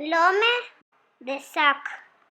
L'home de sac.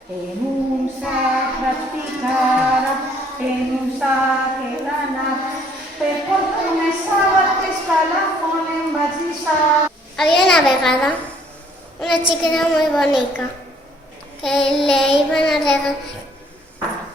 En un sac vaig ficar, en un sac he d'anar, per portar unes sabates que a la font em vaig deixar. Había una vegada una chiquita muy bonita que le iban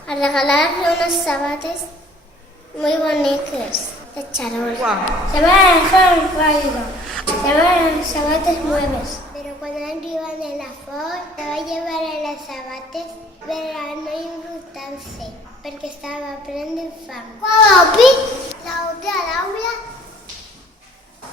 a regalarle unos zapatos muy bonitos de charol. Se van a dejar llevar zapatos nuevos. Pero cuando arriban en la font, se va a llevar a los zapatos, pero no importarse, porque estaba prendendo fam. La otra Laura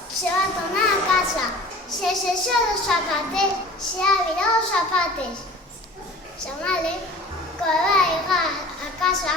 se va a tomar a casa. Se cesó los zapatos, se ha virado los zapatos. Samale, cuando va a llegar a casa,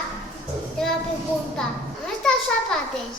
te va a preguntar, ¿dónde están los zapatos?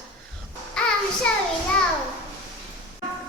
Ah, se ha virado.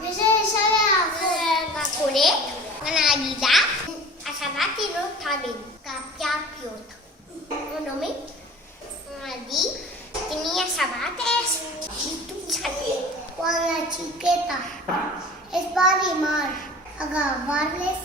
No se sabe a curé, van a ayudar. A zapatos no saben, capítulo. Un hombre, allí, tenía zapatos y tú sabes. Cuando la chiqueta es para animar, agarrarles,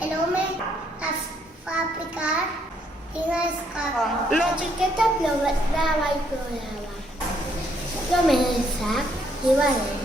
el hombre las va a aplicar y la escapa. La chiqueta programa y programa. El hombre del sac iba a él.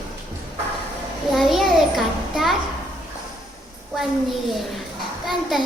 Y había de cantar cuando llegara. Canta,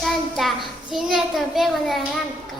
canta, sin el tropego de la blanca.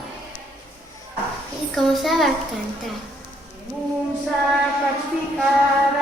Y comenzaba a cantar. En un sac vaig ficar,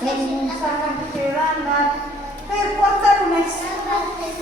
en un sac he d'anar, per portar unes sabates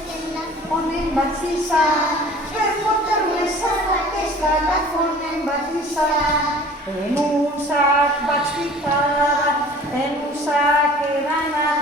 on em vaig deixar, per portar unes sabates que a la font em vaig deixar. En un sac vaig ficar, en un sac he d'anar,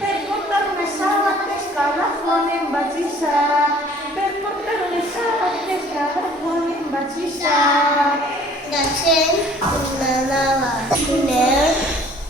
per portar unes sabates que a la font em vaig deixar, per portar unes sabates que a la font em vaig deixar. La gente nadaba con él,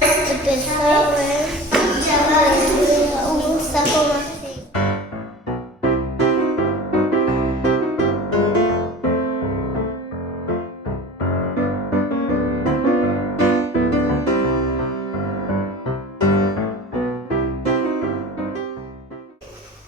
empezó a ver un saco vacío.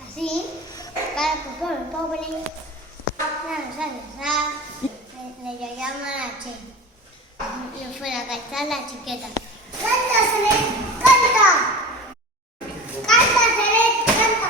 Así, para que por el pobre, le llama a la Che. Le fue a cantar la chiqueta. ¡Canta, Seret! ¡Canta! ¡Canta, Seret! ¡Canta!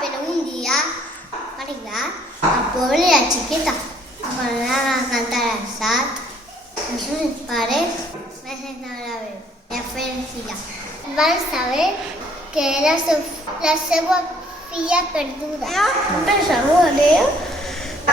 Pero un día, para ayudar a pobre la chiqueta, cuando le hagan cantar al SAT, a sus padres, me sentaron a ver. La felicidad. Van a saber que era la segua filla perduda. Pensamos, Leo. Va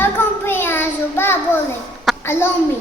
a acompañar a su padre al hombre.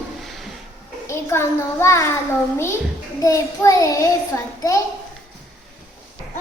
Y cuando va al hombre, después de infantil, a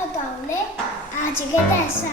la chiqueta esa.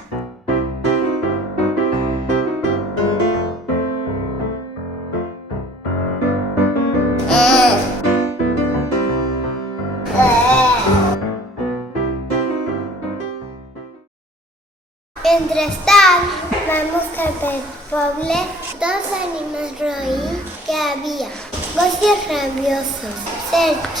Entretant, vemos que per poble dos animals roïns que havia. Gossos rabiosos, cercs,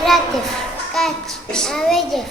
rates, cats, abelles,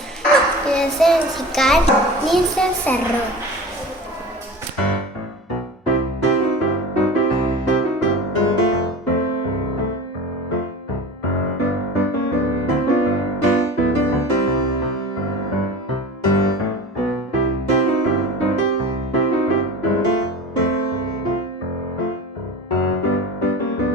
i de ser ficar dins el serró.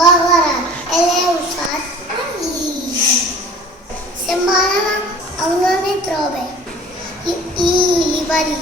Bárbara, él es usat y se embaraza a un hombre trove y li va dir,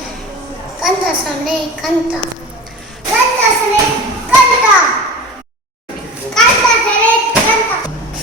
canta, Soler, canta. Canta, Soler, canta. Canta, Soler, canta.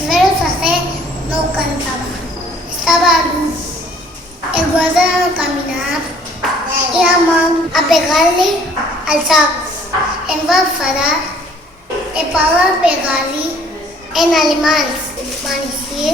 Pero Soler no cantaba, estaba luz. El guarda a caminar y a pegarle al saco. Em va enfadar. El padre pegarle en animales, manicir,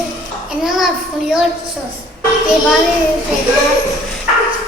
en animales furiosos. Le va a pegar,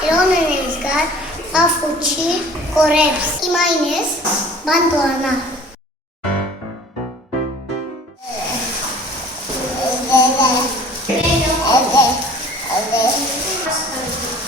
el hombre en el gat va a fugir, correr. Y Maines van a tornar.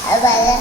Vale.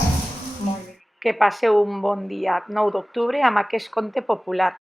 Molt bé. Que passeu un bon dia 9 d'octubre amb aquest conte popular.